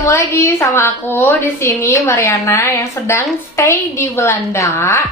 ketemu lagi sama aku di sini Mariana yang sedang stay di Belanda.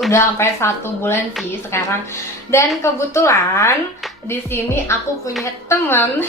Udah sampai 1 bulan sih sekarang. Dan kebetulan di sini aku punya teman,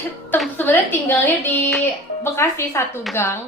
sebenarnya tinggalnya di Bekasi 1 gang. 1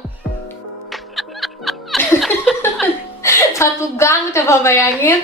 gang, coba bayangin.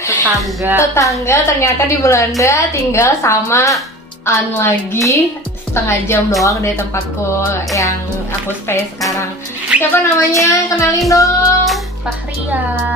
Tetangga ternyata di Belanda tinggal sama lagi setengah jam doang dari tempatku yang aku stay sekarang. Siapa namanya? Kenalin dong. Fahria.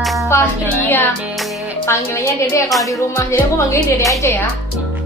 Panggilannya Dede kalau di rumah. Jadi aku manggilnya Dede aja ya.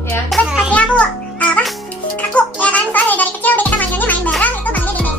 Ya. Terus Fahria aku ya kan, soalnya dari kecil udah kita manggilnya main bareng, itu manggilnya Dede.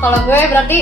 Kalau gue berarti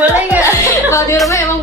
Boleh nggak? kalau di rumah emang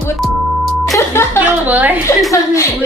Boleh.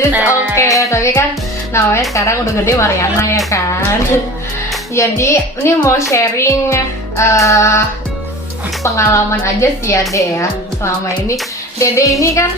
Oke, tapi kan namanya sekarang udah gede Mariana ya kan. Jadi ini mau sharing pengalaman aja sih ya Dede ya. Selama ini Dede ini kan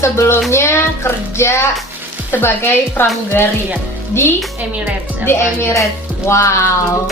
sebelumnya kerja sebagai pramugari ya di Emirates. Wow.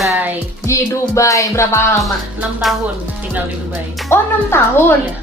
Di Dubai berapa lama? 6 tahun tinggal di Dubai. Oh 6 tahun. Iya.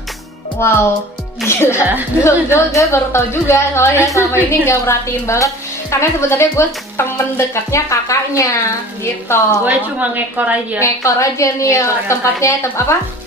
Wow. Gila. Gue baru tahu juga soalnya selama ini nggak merhatiin banget. Karena sebenarnya gue temen dekatnya kakaknya gitu. Gue cuma ngekor aja nih ya, Ngekor tempatnya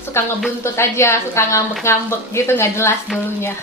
suka ngebuntut aja, suka ngambek-ngambek gitu, nggak jelas dulunya.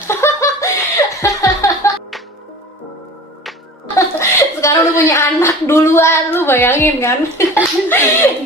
Sekarang udah punya anak duluan, lu bayangin kan?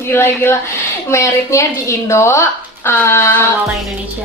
Gila. Meritnya di Indo.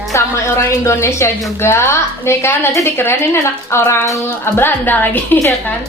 Sama orang Indonesia juga nih kan, nanti dikerenin anak orang Belanda lagi ya kan.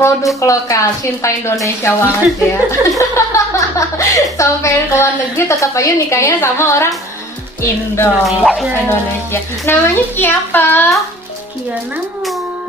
Produk lokal, cinta Indonesia banget ya. Sampai ke luar negeri tetap aja nikahnya sama orang Indonesia. Namanya siapa? Kiana.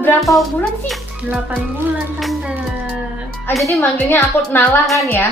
Berapa bulan sih? 8 bulan tante. Jadi manggilnya aku Nala kan ya?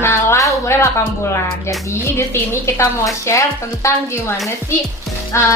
Nala umurnya 8 bulan. Jadi di sini kita mau share tentang gimana sih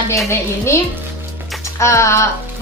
Dede ini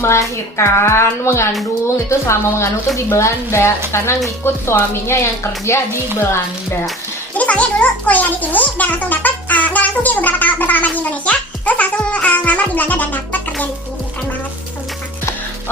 melahirkan, mengandung itu selama mengandung tuh di Belanda karena ngikut suaminya yang kerja di Belanda. Jadi soalnya dulu kuliah di sini dan langsung dapat, nggak langsung sih beberapa lama di Indonesia, terus langsung ngelamar di Belanda dan dapat kerja di sini. Keren banget, sumpah.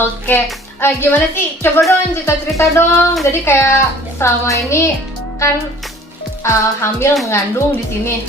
Oke. Gimana sih? Coba dong cerita-cerita dong. Jadi kayak selama ini kan hamil mengandung di sini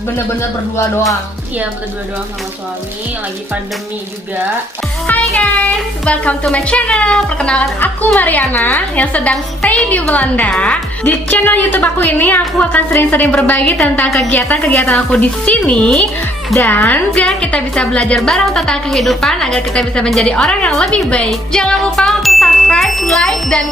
bener-bener berdua doang. Iya, berdua doang sama suami, lagi pandemi juga. Hai guys, welcome to my channel. Perkenalkan aku Mariana yang sedang stay di Belanda. Di channel YouTube aku ini aku akan sering-sering berbagi tentang kegiatan-kegiatan aku di sini dan juga kita bisa belajar bareng tentang kehidupan agar kita bisa menjadi orang yang lebih baik. Jangan lupa untuk subscribe, like, dan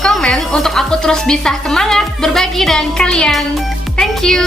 komen untuk aku terus bisa semangat berbagi dengan kalian. Thank you.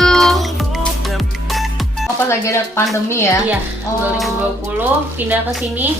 Pas lagi ada pandemi ya? Iya, 2020 pindah ke sini.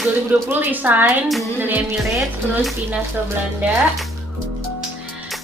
2020 resign dari Emirates, terus pindah ke Belanda.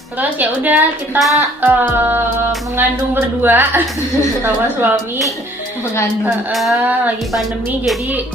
Terus ya udah kita mengandung berdua sama suami. Lagi pandemi, jadi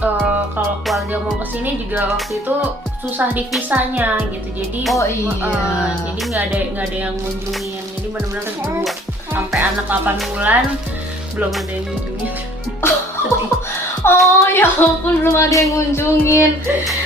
kalau keluarga mau kesini juga waktu itu susah di visanya gitu. Jadi jadi nggak ada yang ngunjungin. Jadi benar-benar berdua sampai anak 8 bulan belum ada yang ngunjungin. Oh ya ampun, belum ada yang ngunjungin.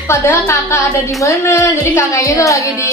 Padahal kakak ada di mana? Jadi kakaknya tuh lagi di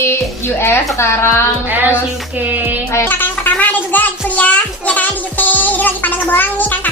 US sekarang. UK. Kakak yang pertama ada juga lagi kuliah, ya kan, di UK. Jadi lagi pada ngebolang nih kan,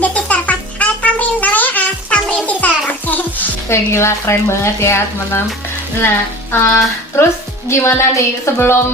the sister pas Tamrin, namanya Tamrin sister. Oke. Gila, keren banget ya teman-teman. Nah, terus gimana nih sebelum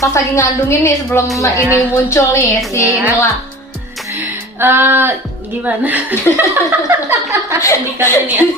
pas lagi ngandungin nih, sebelum ini muncul nih si Nela? Gimana?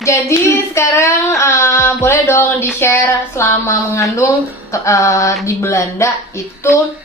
Jadi sekarang boleh dong di-share selama mengandung di Belanda itu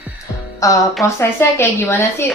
prosesnya kayak gimana sih?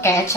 Kayak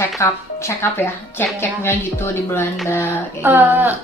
check up ya, cek-ceknya gitu di Belanda.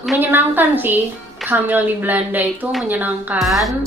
Menyenangkan sih, hamil di Belanda itu menyenangkan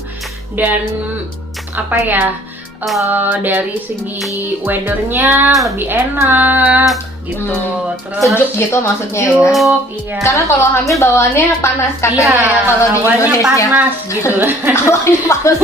dan apa ya? dari segi weathernya lebih enak gitu. Terus Sejuk gitu maksudnya ya. sejuk, iya. Karena kalau hamil bawaannya panas katanya iya, ya kalau di awalnya Indonesia. panas gitu. Awalnya panas.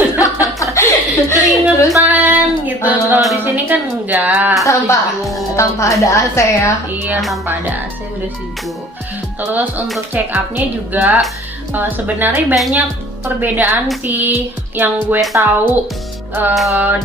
Keringetan gitu. Kalau di sini kan enggak. sejuk. tanpa ada AC ya. Iya, tanpa ada AC udah sejuk. Terus untuk check up-nya juga sebenarnya banyak perbedaan sih yang gue tahu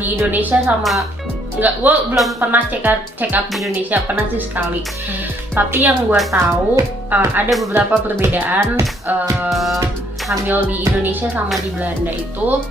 di Indonesia sama nggak. Gue belum pernah check up di Indonesia, pernah sih sekali. Tapi yang gue tahu ada beberapa perbedaan hamil di Indonesia sama di Belanda itu.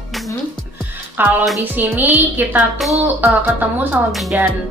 Kalau di sini kita tuh ketemu sama bidan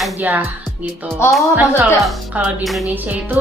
aja gitu. Oh, kan maksudnya kalau di Indonesia itu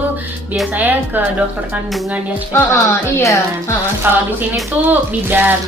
biasanya ke dokter kandungan ya, spesialis iya. kandungan. Kalau di sini tuh bidan.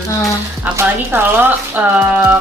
Apalagi kalau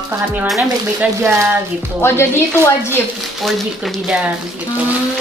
kehamilannya baik-baik aja gitu. Oh, jadi itu wajib. Wajib ke bidan gitu.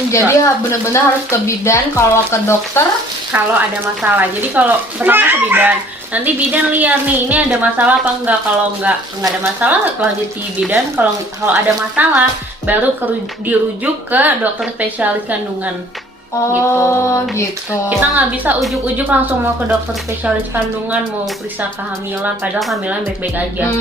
Jadi benar-benar harus ke bidan kalau ke dokter. Kalau ada masalah. Jadi kalau pertama ke bidan, nanti bidan lihat nih ini ada masalah apa enggak. Kalau enggak ada masalah lanjut di bidan. Kalau ada masalah baru dirujuk ke dokter spesialis kandungan. Oh gitu. Kita nggak bisa ujuk-ujuk langsung mau ke dokter spesialis kandungan mau periksa kehamilan padahal kehamilan baik-baik aja.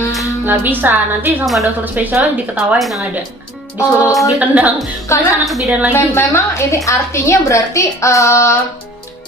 Nggak bisa, nanti sama dokter spesialis diketawain yang ada, disuruh ditendang karena anak ke bidan lagi. Memang ini artinya berarti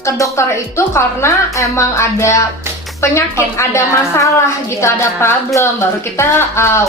ke dokter itu karena emang ada penyakit, ada masalah gitu, Iya. ada problem, baru kita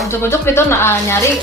ujuk-ujuk itu nyari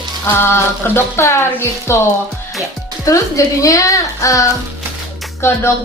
ke dokter gitu. Ya. Terus jadinya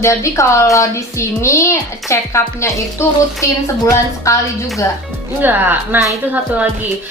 jadi kalau di sini check up-nya itu rutin sebulan sekali juga. Enggak. Nah, itu satu lagi.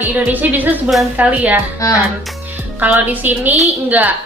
Di Indonesia bisa sebulan sekali ya. Kan. Kalau di sini enggak.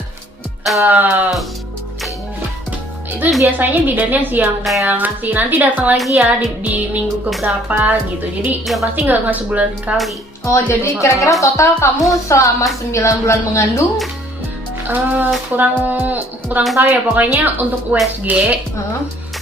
Itu biasanya bidannya sih yang kayak ngasih nanti datang lagi ya di minggu keberapa gitu. Jadi ya pasti nggak sebulan sekali. Oh, jadi kira-kira total kamu selama 9 bulan mengandung? Kurang tahu ya, pokoknya untuk USG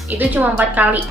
itu cuma 4 kali.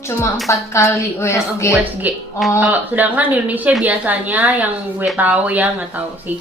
Cuma 4 kali USG. Kalau sedangkan di Indonesia biasanya yang gue tahu ya, nggak tahu sih,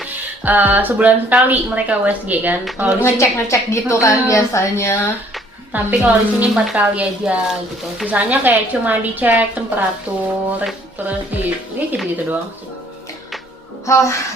sebulan sekali mereka USG kan. Kalau Ngecek gitu kan biasanya. Tapi kalau di sini 4 kali aja gitu. Sisanya kayak cuma dicek temperatur, terus ya gitu-gitu doang sih.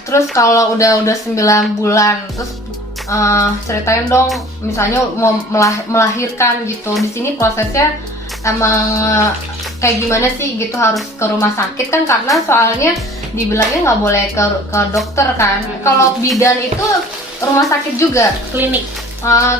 Terus kalau udah 9 bulan, terus ceritain dong, misalnya mau melahirkan gitu. Di sini prosesnya emang kayak gimana sih gitu, harus ke rumah sakit kan karena soalnya dibilangnya nggak boleh ke dokter kan. Kalau bidan itu rumah sakit juga, Klinik.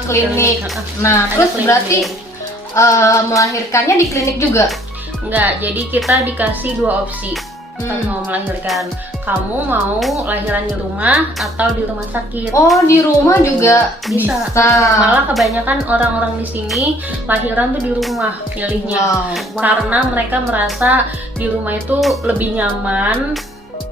Klinik. Nah, Ada terus klinik berarti juga. melahirkannya di klinik juga? Enggak, jadi kita dikasih 2 opsi. Kita mau melahirkan, kamu mau lahiran di rumah atau di rumah sakit? Oh, di rumah juga bisa. Malah kebanyakan orang-orang di sini lahiran tuh di rumah milihnya. Karena mereka merasa di rumah itu lebih nyaman.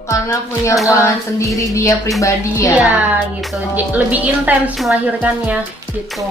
Karena punya ruangan sendiri dia pribadi ya. Iya gitu. Lebih intens melahirkannya gitu.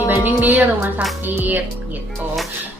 Dibanding di rumah sakit gitu.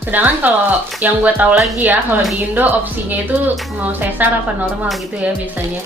Sedangkan kalau yang gue tahu lagi ya, kalau di Indo opsinya itu mau sesar apa normal gitu ya biasanya.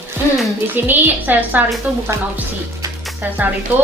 Di sini sesar itu bukan opsi. Sesar itu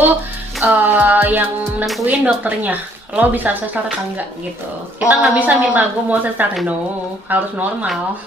yang nentuin dokternya. Lo bisa sesar atau enggak gitu. Kita nggak bisa minta gue mau sesar, no, harus normal.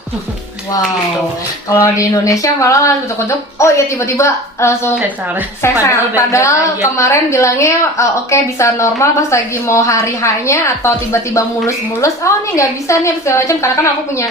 Wow. Gitu. Kalau di Indonesia malah kucuk-kucuk, oh ya tiba-tiba langsung Sesar. Padahal baik-baik aja. kemarin bilangnya oke, bisa normal, pas lagi mau hari H-nya atau tiba-tiba mulus-mulus, oh nih nggak bisa nih segala macam. Karena kan aku punya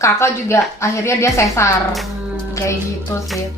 kakak juga akhirnya dia sesar. Kayak gitu sih.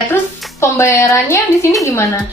Terus pembayarannya di sini gimana?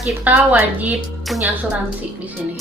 Kita wajib punya asuransi di sini.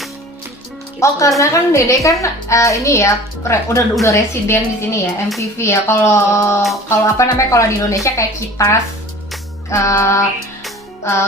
Gitu. Oh, karena kan Dede kan ini ya udah residen di sini ya, MPV ya. Kalau apa namanya, kalau di Indonesia kayak Kitas.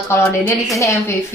Kalau Dede di sini MPV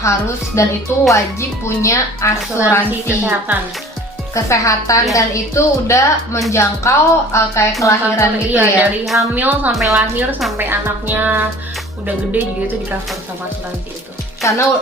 harus, dan itu wajib punya asuransi kesehatan Iya. Dan itu udah menjangkau kayak kelahiran gitu ya. Dari hamil sampai lahir sampai anaknya udah gede juga itu di cover sama asuransi itu. Karena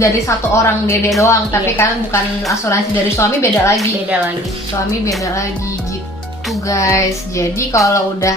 dari satu orang Dede doang, tapi Iya. kan bukan asuransi dari suami, beda lagi. Beda lagi. Suami beda lagi gitu. gitu guys. Jadi kalau udah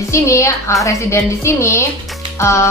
di sini residen di sini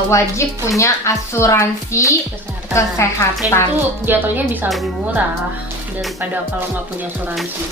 wajib punya asuransi kesehatan. Dan itu jatuhnya bisa lebih murah daripada kalau nggak punya asuransi.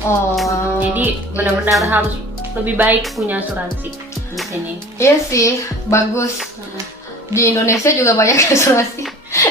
Oh, Jadi benar-benar harus lebih baik punya asuransi di sini. iya sih, bagus. Di Indonesia juga banyak asuransi.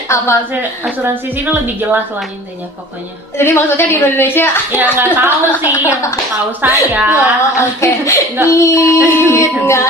Apa? Asuransi sini lebih jelas lah intinya pokoknya. Jadi maksudnya di Indonesia? Ya nggak tahu sih, yang tahu saya. Oh, oke. Nggak,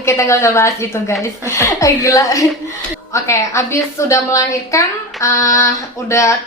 kita nggak usah bahas itu guys. Gila. Oke, abis sudah melahirkan, udah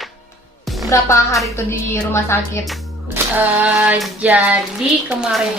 berapa hari itu di rumah sakit? Jadi kemarin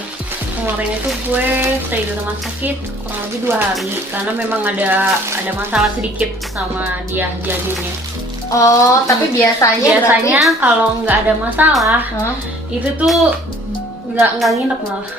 itu gue stay di rumah sakit kurang lebih 2 hari karena memang ada masalah sedikit sama dia janinnya. Oh, tapi biasanya kalau nggak ada masalah itu tuh nggak nginep malah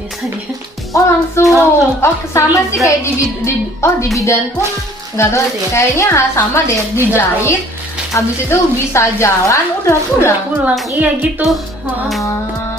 biasanya. Oh langsung. Oh sama Jadi sih kayak di bidan pun nggak tahu sih. Kayaknya sama deh, dijahit. Habis itu bisa jalan, udah pulang. Iya gitu.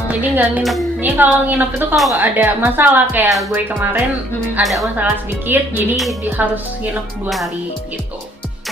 Jadi nggak nginep. Ini kalau nginep itu kalau nggak ada masalah kayak gue kemarin ada masalah sedikit, jadi harus nginep 2 hari gitu.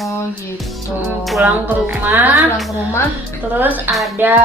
Oh gitu. Pulang ke rumah. Terus ada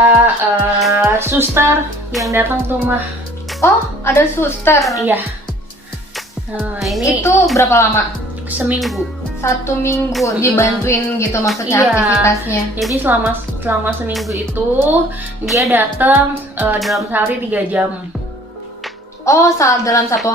suster yang datang ke rumah. Oh ada suster. Iya. Nah, ini Itu berapa lama? seminggu. 1 minggu dibantuin gitu maksudnya aktivitasnya. Jadi selama seminggu itu dia datang dalam sehari 3 jam. Oh, dalam satu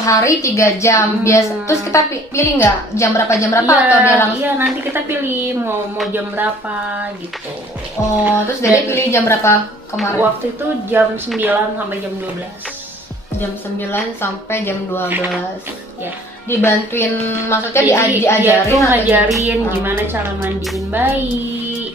hari 3 jam. Biasa. Terus kita pilih nggak jam berapa atau dia langsung? Iya, nanti kita pilih mau jam berapa gitu. Oh, terus dia pilih jam berapa kemarin? Waktu itu jam 9 sampai jam 12. Jam 9 sampai jam 12. Ya. Dibantuin maksudnya Jadi dia diajarin tuh atau ngajarin gimana? gimana cara mandiin bayi,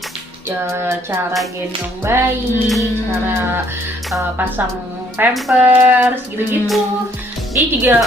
cara gendong bayi, cara pasang pampers gitu-gitu. Dia juga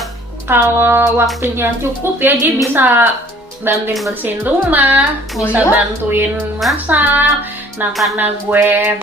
kalau waktunya cukup ya dia bisa bantuin bersihin rumah, bisa bantuin masak. Nah karena gue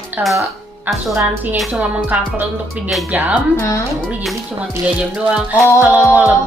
asuransinya cuma mengcover untuk 3 jam, udah jadi cuma 3 jam doang. Kalau mau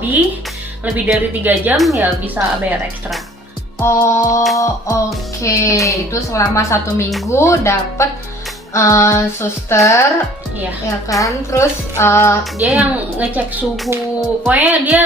lebih dari 3 jam ya bisa bayar ekstra. Oh oke. Itu selama 1 minggu dapat suster, ya kan. Terus dia yang ngecek suhu, pokoknya dia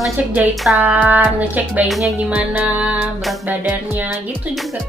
ngecek jahitan, ngecek bayinya gimana, berat badannya gitu juga.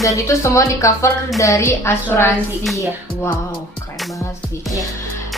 Dan itu semua di cover dari asuransi. Ya. Wow, keren banget sih. Ya.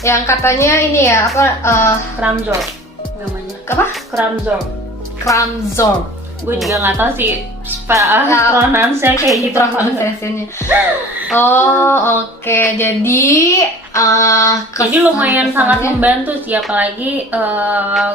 Yang katanya ini ya apa? Kramzor namanya. Apa? Kramzor. Gue juga nggak tahu sih pronounce-nya kayak gitu. Pronunciation-nya. Oh oke. Jadi lumayan sangat membantu sih, apalagi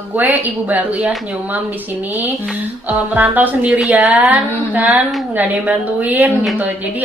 gue ibu baru ya, new mom di sini, merantau sendirian kan, nggak ada yang bantuin gitu. Jadi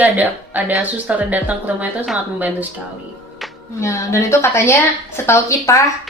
ada suster datang ke rumah itu sangat membantu sekali. Nah, dan itu katanya setahu kita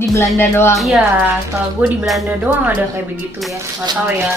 di Belanda doang. Iya, kalau gue di Belanda doang ada kayak begitu ya, nggak tahu ya.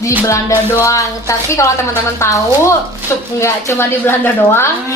Di Belanda doang. Tapi kalau teman-teman tahu, nggak cuma di Belanda doang.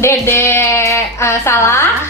Dede salah,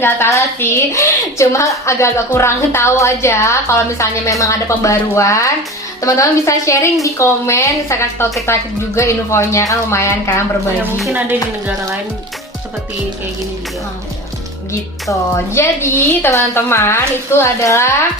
nggak salah sih. Cuma agak-agak kurang tahu aja. Kalau misalnya memang ada pembaruan, teman-teman bisa sharing di komen. Bisa kasih tahu kita juga infonya, kan lumayan kan berbagi. Ya, mungkin ada di negara lain seperti kayak gini juga. Gitu. Jadi teman-teman, itu adalah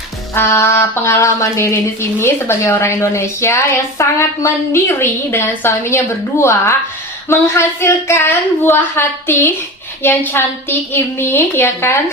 pengalaman Dede di sini sebagai orang Indonesia yang sangat mandiri dengan suaminya berdua menghasilkan buah hati yang cantik ini, ya kan,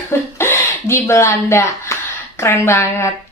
di Belanda. Keren banget.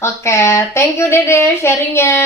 Oke, thank you Dede sharingnya.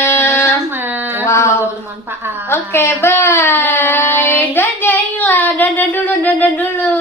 Sama. Wow. Semoga bermanfaat. Oke, bye. Dadah Ila, dadah dulu.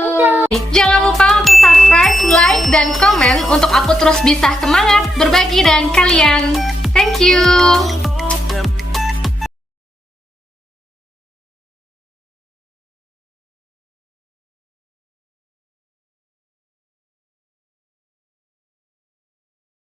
Jangan lupa untuk subscribe, like, dan komen untuk aku terus bisa semangat berbagi dengan kalian. Thank you.